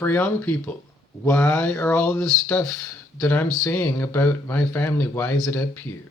for young people, why are all this stuff that I'm saying about my family, why is it up here?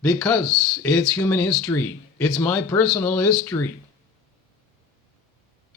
Because it's human history. It's my personal history.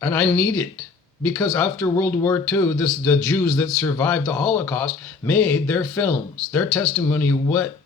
And I need it. Because after World War II, the Jews that survived the Holocaust made their films, their testimony, what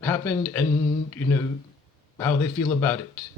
happened and, how they feel about it.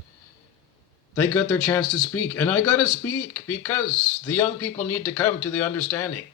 They got their chance to speak. And I got to speak because the young people need to come to the understanding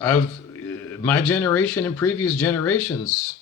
of my generation and previous generations.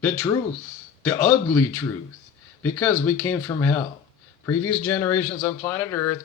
The truth, the ugly truth, because we came from hell. Previous generations on planet Earth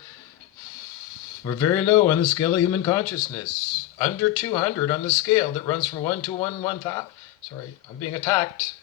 were very low on the scale of human consciousness. Under 200 on the scale that runs from 1 to 1,000. Sorry, I'm being attacked.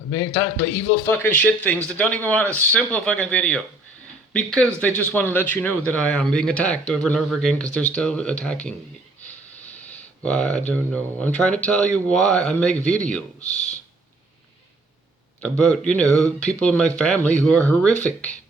I'm being attacked by evil fucking shit things that don't even want a simple fucking video. Because they just want to let you know that I am being attacked over and over again because they're still attacking me. Well, I don't know. I'm trying to tell you why I make videos about, people in my family who are horrific.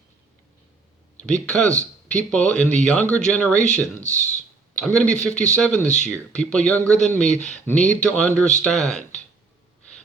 Because people in the younger generations, I'm going to be 57 this year, people younger than me need to understand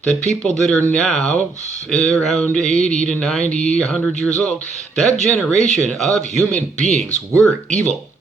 that people that are now around 80 to 90, 100 years old, that generation of human beings were evil.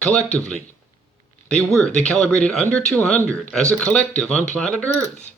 Collectively. They were. They calibrated under 200 as a collective on planet Earth.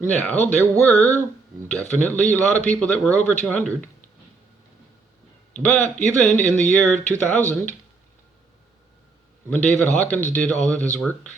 Now, there were definitely a lot of people that were over 200. But even in the year 2000, when David Hawkins did all of his work,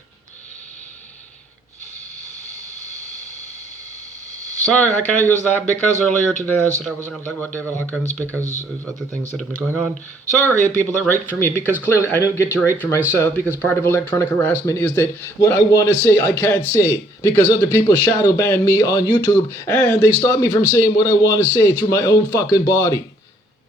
sorry, I can't use that because earlier today I said I wasn't going to talk about David Hawkins because of other things that have been going on. Sorry, people that write for me, because clearly I don't get to write for myself, because part of electronic harassment is that what I want to say, I can't say because other people shadow ban me on YouTube and they stop me from saying what I want to say through my own fucking body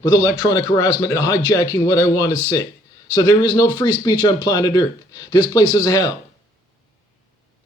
with electronic harassment and hijacking what I want to say. So there is no free speech on planet Earth. This place is hell.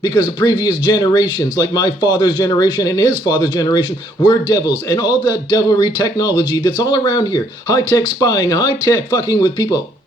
Because the previous generations, like my father's generation and his father's generation, were devils. And all that devilry technology that's all around here, high-tech spying, high-tech fucking with people.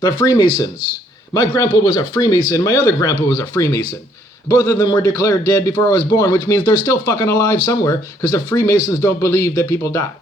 The Freemasons. My grandpa was a Freemason. My other grandpa was a Freemason. Both of them were declared dead before I was born, which means they're still fucking alive somewhere because the Freemasons don't believe that people die.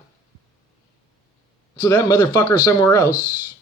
So that motherfucker somewhere else,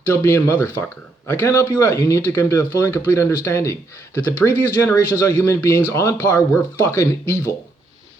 still being motherfucker. I can't help you out. You need to come to a full and complete understanding that the previous generations of human beings on par were fucking evil.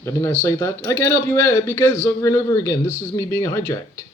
Didn't I say that? I can't help you out because over and over again, this is me being hijacked.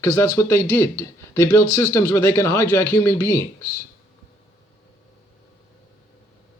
Because that's what they did. They built systems where they can hijack human beings.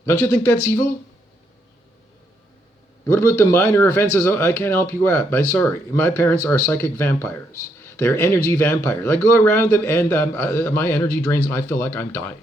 Don't you think that's evil? What about the minor offenses? I can't help you out. I'm sorry. My parents are psychic vampires. They're energy vampires. I go around them and my energy drains and I feel like I'm dying.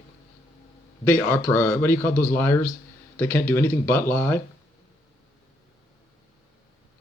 They are, what do you call those liars? They can't do anything but lie.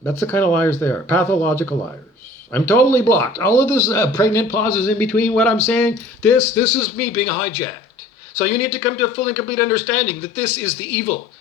That's the kind of liars they are. Pathological liars. I'm totally blocked. All of this pregnant pauses in between what I'm saying. This is me being hijacked. So you need to come to a full and complete understanding that this is the evil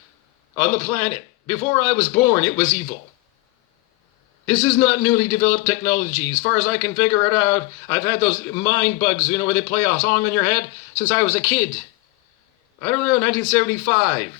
on the planet. Before I was born, it was evil. This is not newly developed technology. As far as I can figure it out, I've had those mind bugs, where they play a song on your head since I was a kid. I don't know, 1975.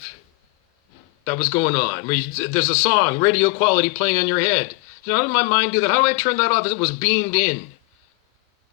That was going on. There's a song, radio quality, playing on your head. How did my mind do that? How do I turn that off? It was beamed in.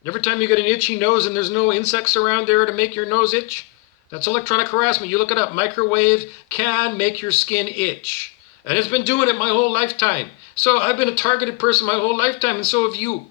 Every time you get an itchy nose and there's no insects around there to make your nose itch, that's electronic harassment. You look it up. Microwave can make your skin itch. And it's been doing it my whole lifetime. So I've been a targeted person my whole lifetime, and so have you.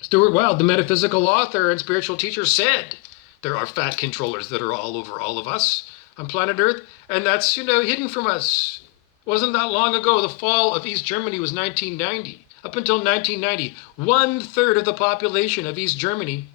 Stuart Wilde, the metaphysical author and spiritual teacher, said there are fat controllers that are all over all of us on planet Earth, and that's, hidden from us. It wasn't that long ago. The fall of East Germany was 1990. Up until 1990, 1/3 of the population of East Germany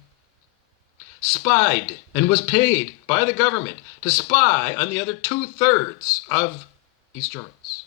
spied and was paid by the government to spy on the other 2/3 of East Germans.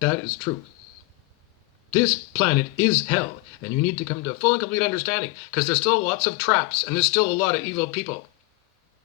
That is truth. This planet is hell, and you need to come to a full and complete understanding, because there's still lots of traps, and there's still a lot of evil people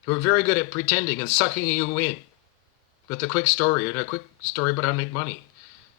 who are very good at pretending and sucking you in with a quick story, and a quick story about how to make money,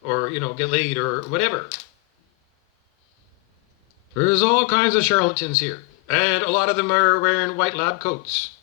or, get laid, or whatever. There's all kinds of charlatans here. And a lot of them are wearing white lab coats.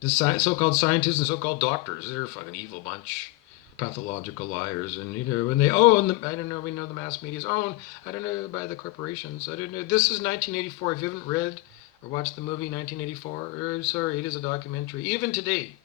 The so-called scientists and so-called doctors, they're a fucking evil bunch. Pathological liars. And, and they own I don't know, we know the mass media's owned, I don't know, by the corporations. I don't know. This is 1984. If you haven't read or watched the movie 1984, sorry, it is a documentary. Even today,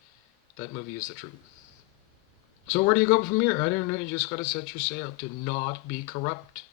that movie is the truth. So where do you go from here? I don't know. You just got to set your sail to not be corrupt.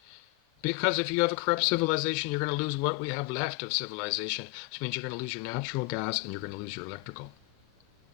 Because if you have a corrupt civilization, you're going to lose what we have left of civilization, which means you're going to lose your natural gas and you're going to lose your electrical.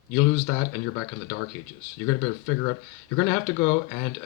You lose that and you're back in the dark ages. You're going to be able to figure out, you're going to have to go and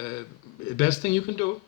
the best thing you can do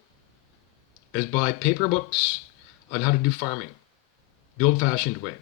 is buy paper books on how to do farming, the old-fashioned way.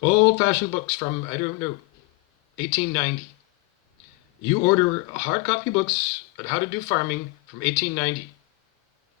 Old-fashioned books from, I don't know, 1890. You order hard copy books on how to do farming from 1890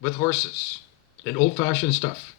with horses and old-fashioned stuff,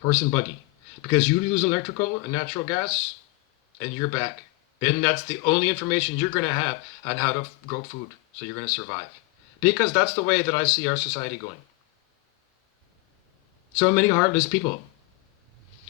horse and buggy. Because you lose electrical and natural gas and you're back. And that's the only information you're going to have on how to grow food, so you're going to survive. Because that's the way that I see our society going. So many heartless people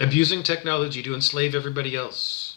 abusing technology to enslave everybody else.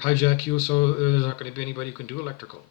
Hijack you so there's not going to be anybody who can do electrical.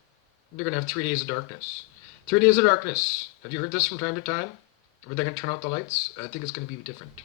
They're going to have 3 days of darkness. 3 days of darkness. Have you heard this from time to time? Are they going to turn out the lights? I think it's going to be different.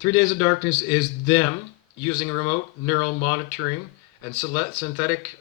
3 days of darkness is them using remote neural monitoring and synthetic,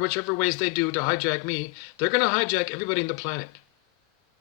whichever ways they do to hijack me. They're going to hijack everybody in the planet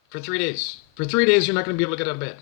for 3 days. For 3 days, you're not going to be able to get out of bed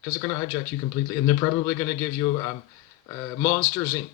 because they're going to hijack you completely. And they're probably going to give you Monsters, Inc.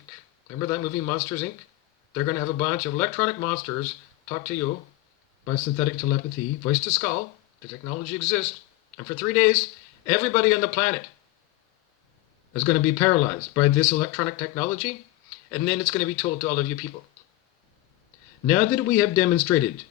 Remember that movie, Monsters, Inc.? They're going to have a bunch of electronic monsters talk to you by synthetic telepathy, voice to skull. The technology exists. And for 3 days, everybody on the planet is going to be paralyzed by this electronic technology. And then it's going to be told to all of you people. Now that we have demonstrated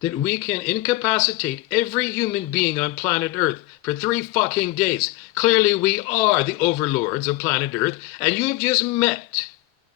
that we can incapacitate every human being on planet Earth for 3 fucking days, clearly we are the overlords of planet Earth. And you have just met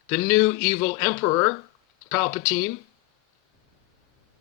the new evil emperor, Palpatine.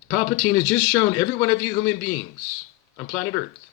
Palpatine has just shown every one of you human beings on planet Earth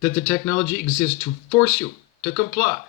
that the technology exists to force you to comply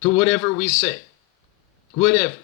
to whatever we say. Whatever.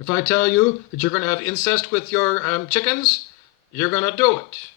If I tell you that you're going to have incest with your chickens, you're going to do it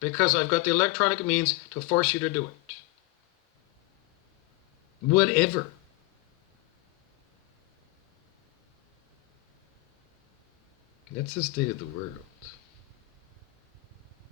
because I've got the electronic means to force you to do it. Whatever. That's the state of the world.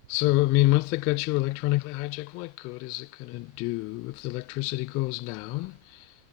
So, I mean, once they got you electronically hijacked, what good is it going to do if the electricity goes down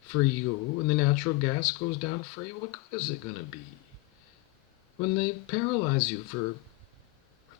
for you and the natural gas goes down for you? What good is it going to be? When they paralyze you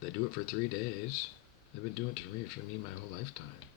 they do it for 3 days. They've been doing it for me my whole lifetime.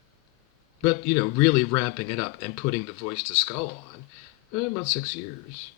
But, really ramping it up and putting the voice to skull on, about 6 years.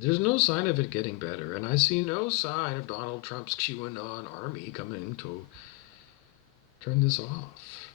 There's no sign of it getting better, and I see no sign of Donald Trump's QAnon army coming to turn this off.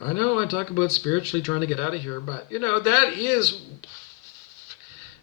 I know I talk about spiritually trying to get out of here, but, that is,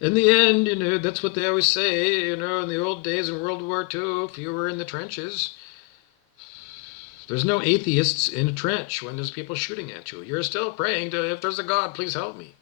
in the end, that's what they always say, in the old days in World War II, if you were in the trenches, there's no atheists in a trench when there's people shooting at you. You're still praying to, if there's a God, please help me.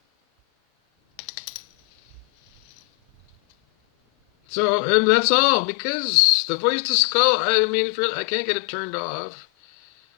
So, and that's all, because the voice to skull, I can't get it turned off.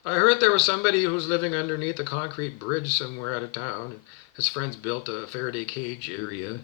I heard there was somebody who's living underneath a concrete bridge somewhere out of town, and his friends built a Faraday cage area.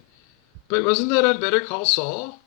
But wasn't that on Better Call Saul?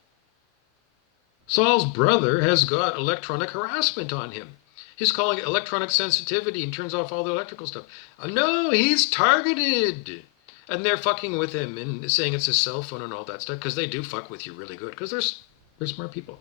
Saul's brother has got electronic harassment on him. He's calling it electronic sensitivity and turns off all the electrical stuff. No, he's targeted. And they're fucking with him and saying it's his cell phone and all that stuff because they do fuck with you really good because they're smart people.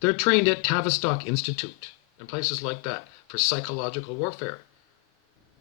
They're trained at Tavistock Institute and places like that for psychological warfare.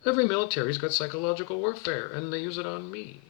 Every military's got psychological warfare and they use it on me.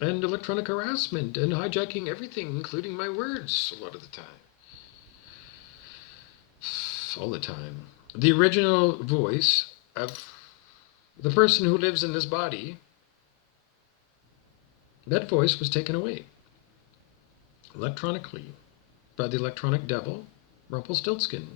And electronic harassment and hijacking everything, including my words a lot of the time. All the time. The original voice of The person who lives in this body, that voice was taken away electronically by the electronic devil, Rumpelstiltskin.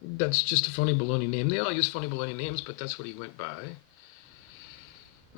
That's just a phony baloney name. They all use phony baloney names, but that's what he went by.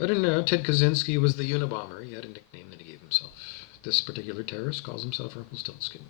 I don't know. Ted Kaczynski was the Unabomber. He had a nickname that he gave himself. This particular terrorist calls himself Rumpelstiltskin.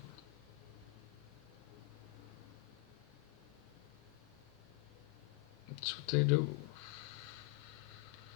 That's what they do.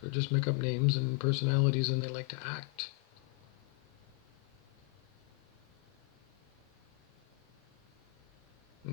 They just make up names and personalities and they like to act.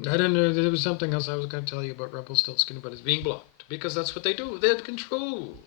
I don't know. There was something else I was going to tell you about Rumpelstiltskin, but it's being blocked because that's what they do. They have control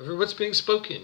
over what's being spoken.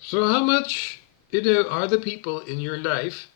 So how much, are the people in your life?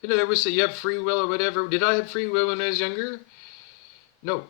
They would say you have free will or whatever. Did I have free will when I was younger? No.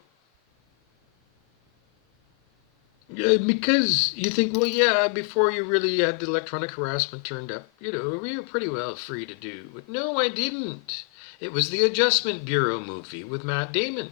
Because you think, well, yeah, before you really had the electronic harassment turned up, we were pretty well free to do. But no, I didn't. It was the Adjustment Bureau movie with Matt Damon.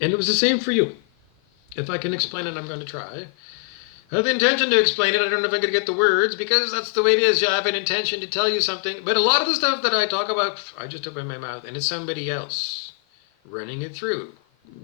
And it was the same for you. If I can explain it, I'm going to try. I have the intention to explain it. I don't know if I'm going to get the words because that's the way it is. I have an intention to tell you something. But a lot of the stuff that I talk about, I just open my mouth and it's somebody else running it through,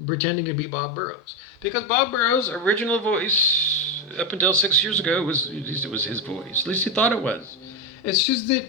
pretending to be Bob Burrows. Because Bob Burrows' original voice, up until 6 years ago, at least it was his voice. At least he thought it was. It's just that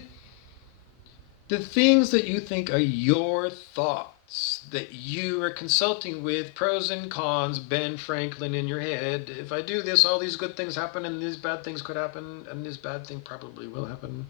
the things that you think are your thoughts, that you are consulting with, pros and cons, Ben Franklin in your head. If I do this, all these good things happen, and these bad things could happen, and this bad thing probably will happen.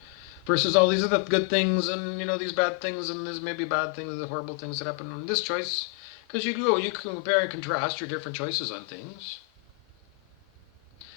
Versus all these other good things, and these bad things, and there's maybe bad things, the horrible things that happen on this choice. Because you can compare and contrast your different choices on things.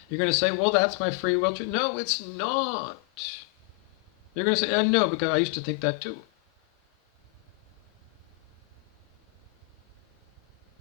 You're going to say, well, that's my free will. No, it's not. You're going to say, no, because I used to think that too.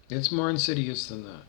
It's more insidious than that.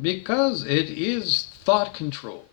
Because it is thought control.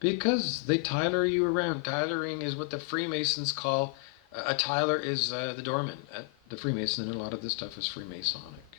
Because they Tyler you around. Tylering is what the Freemasons call, a Tyler is the doorman at the Freemason, and a lot of this stuff is Freemasonic.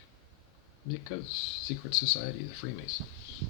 Because secret society, the Freemasons.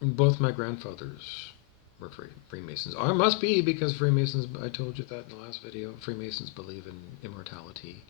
Both my grandfathers were Freemasons. Or it must be because Freemasons, I told you that in the last video, Freemasons believe in immortality.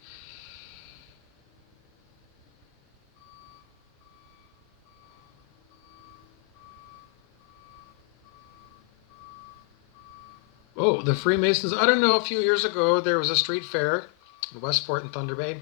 Oh, the Freemasons. I don't know, a few years ago there was a street fair in Westport and Thunder Bay,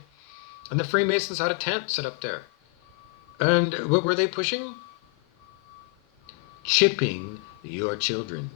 and the Freemasons had a tent set up there. And what were they pushing? Chipping your children.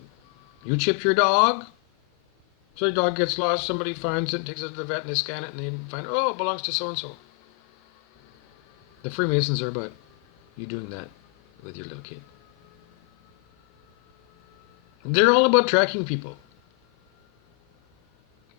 You chip your dog, so your dog gets lost, somebody finds it, takes it to the vet, and they scan it, and they find, oh, it belongs to so-and-so. The Freemasons are about you doing that with your little kid. They're all about tracking people.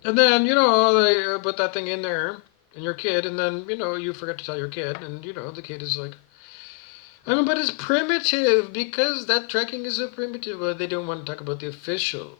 And then, they put that thing in there, and your kid, and then, you forget to tell your kid, and, the kid is like, but it's primitive, because that tracking is so primitive. Well, they don't want to talk about the official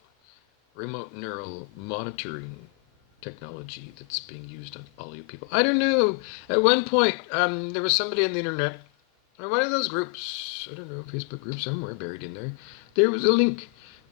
remote neural monitoring technology that's being used on all you people. I don't know. At one point, there was somebody on the internet, or one of those groups, I don't know, Facebook group somewhere buried in there. There was a link,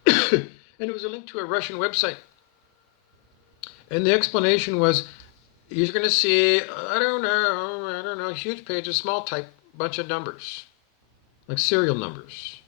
and it was a link to a Russian website. And the explanation was, you're going to see, I don't know, a huge page of small type, bunch of numbers, like serial numbers.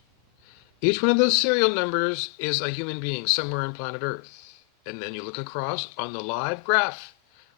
Each one of those serial numbers is a human being somewhere on planet Earth. And then you look across on the live graph,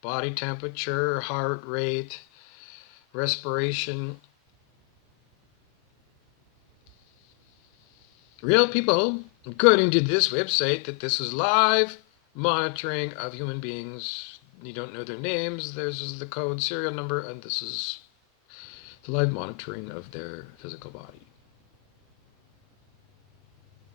body temperature, heart rate, respiration. Real people, according to this website, that this is live monitoring of human beings. You don't know their names. There's the code serial number, and this is the live monitoring of their physical body.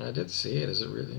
I did see it. Is it really?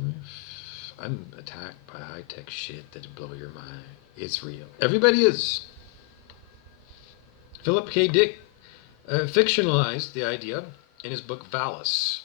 I'm attacked by high-tech shit that'll blow your mind. It's real. Everybody is. Philip K. Dick fictionalized the idea in his book Valis.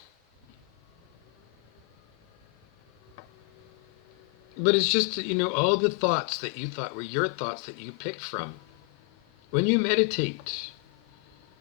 But it's just, all the thoughts that you thought were your thoughts that you picked from. When you meditate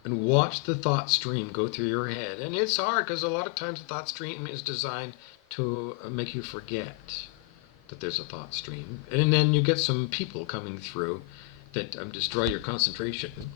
and watch the thought stream go through your head, and it's hard because a lot of times the thought stream is designed to make you forget that there's a thought stream. And then you get some people coming through that destroy your concentration.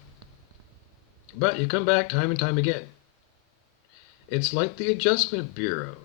But you come back time and time again. It's like the Adjustment Bureau.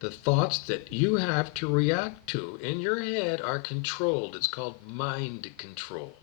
The thoughts that you have to react to in your head are controlled. It's called mind control.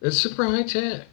It's super high tech.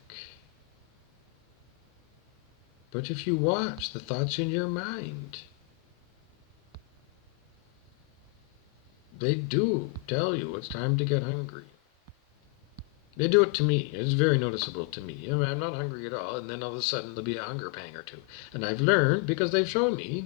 But if you watch the thoughts in your mind, they do tell you it's time to get hungry. They do it to me. It's very noticeable to me. I'm not hungry at all, and then all of a sudden there'll be a hunger pang or two. And I've learned, because they've shown me,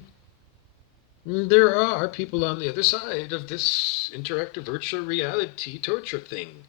there are people on the other side of this interactive virtual reality torture thing.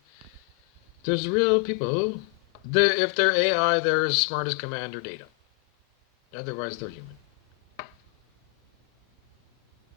There's real people. If they're AI, they're as smart as Commander Data. Otherwise, they're human.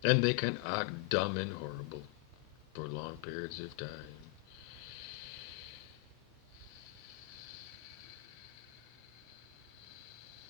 And they can act dumb and horrible for long periods of time.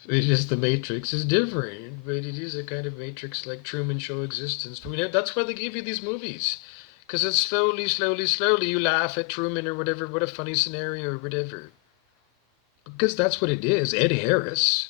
It's just the Matrix is different, but it is a kind of Matrix like Truman Show existence. I mean, that's why they give you these movies. Because it's slowly you laugh at Truman or whatever, what a funny scenario or whatever. Because that's what it is. Ed Harris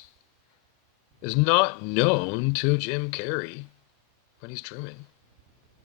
is not known to Jim Carrey when he's Truman.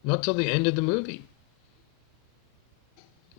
Not till the end of the movie.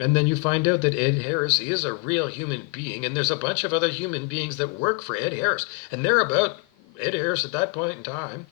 And then you find out that Ed Harris is a real human being, and there's a bunch of other human beings that work for Ed Harris. And they're about Ed Harris at that point in time.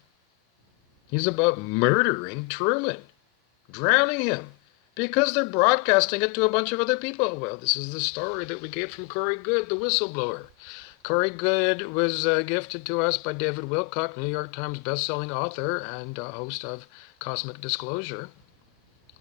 He's about murdering Truman, drowning him, because they're broadcasting it to a bunch of other people. Well, this is the story that we get from Corey Goode, the whistleblower. Corey Goode was gifted to us by David Wilcock, New York Times bestselling author and host of Cosmic Disclosure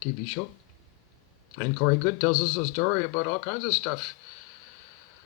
TV show. And Corey Goode tells us a story about all kinds of stuff.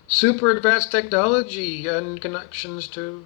Super advanced technology and connections to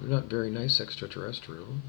not very nice extraterrestrials.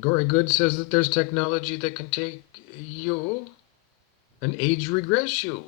Corey Goode says that there's technology that can take you and age regress you.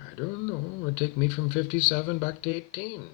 I don't know. It would take me from 57 back to 18.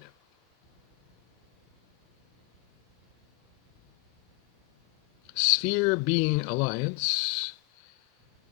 Sphere Being Alliance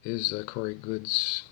is Corey Goode's,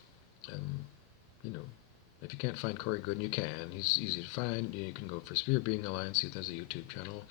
if you can't find Corey Goode, and you can, he's easy to find. You can go for Sphere Being Alliance. He has a YouTube channel.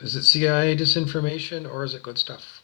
Is it CIA disinformation or is it good stuff?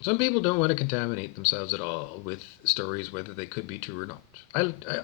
Some people don't want to contaminate themselves at all with stories, whether they could be true or not.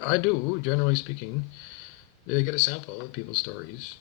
I do, generally speaking. You get a sample of people's stories.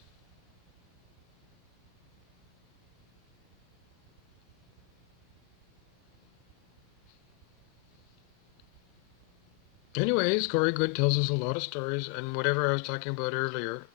Anyways, Corey Goode tells us a lot of stories, and whatever I was talking about earlier,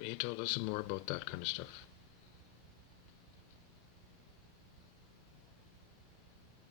he told us some more about that kind of stuff.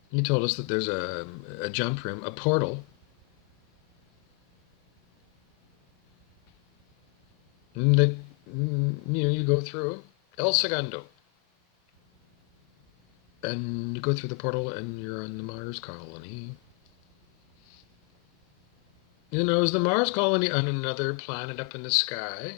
He told us that there's a jump room, a portal, that you go through El Segundo, and you go through the portal, and you're on the Mars colony. Is the Mars colony on another planet up in the sky?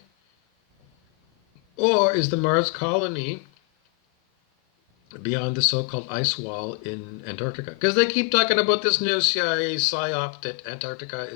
Or is the Mars colony beyond the so-called ice wall in Antarctica? Because they keep talking about this new CIA psyop that Antarctica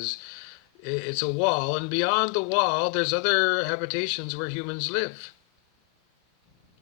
it's a wall, and beyond the wall there's other habitations where humans live.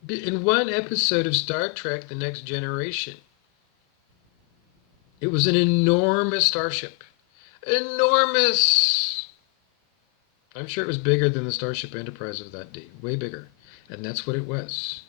In one episode of Star Trek The Next Generation, it was an enormous starship. Enormous! I'm sure it was bigger than the Starship Enterprise of that day. Way bigger. And that's what it was.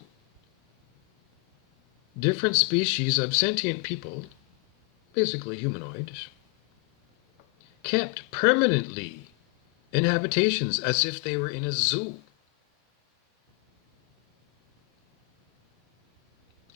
Different species of sentient people, basically humanoids, kept permanently in habitations as if they were in a zoo.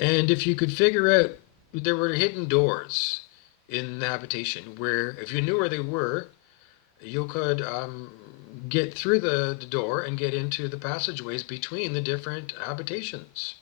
And if you could figure out, there were hidden doors in the habitation where, if you knew where they were, you could get through the door and get into the passageways between the different habitations.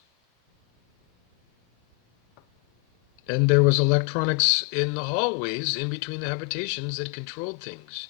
And there was electronics in the hallways in between the habitations that controlled things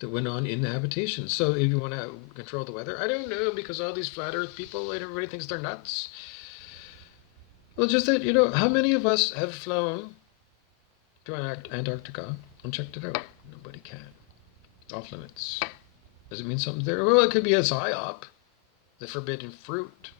that went on in the habitations. So if you want to control the weather, I don't know, because all these flat Earth people and everybody thinks they're nuts. Well, just that, how many of us have flown to Antarctica and checked it out? Nobody can. Off limits. Does it mean something there? Well, it could be a psyop, the forbidden fruit.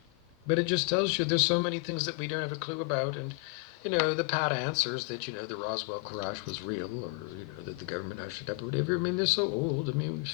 But it just tells you there's so many things that we don't have a clue about, and the pat answers that the Roswell crash was real, or that the government ushered up, or whatever. I mean, they're so old. I mean,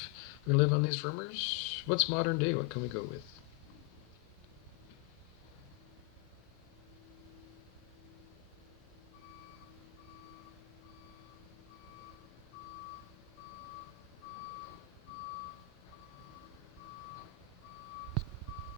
we live on these rumors. What's modern day? What can we go with?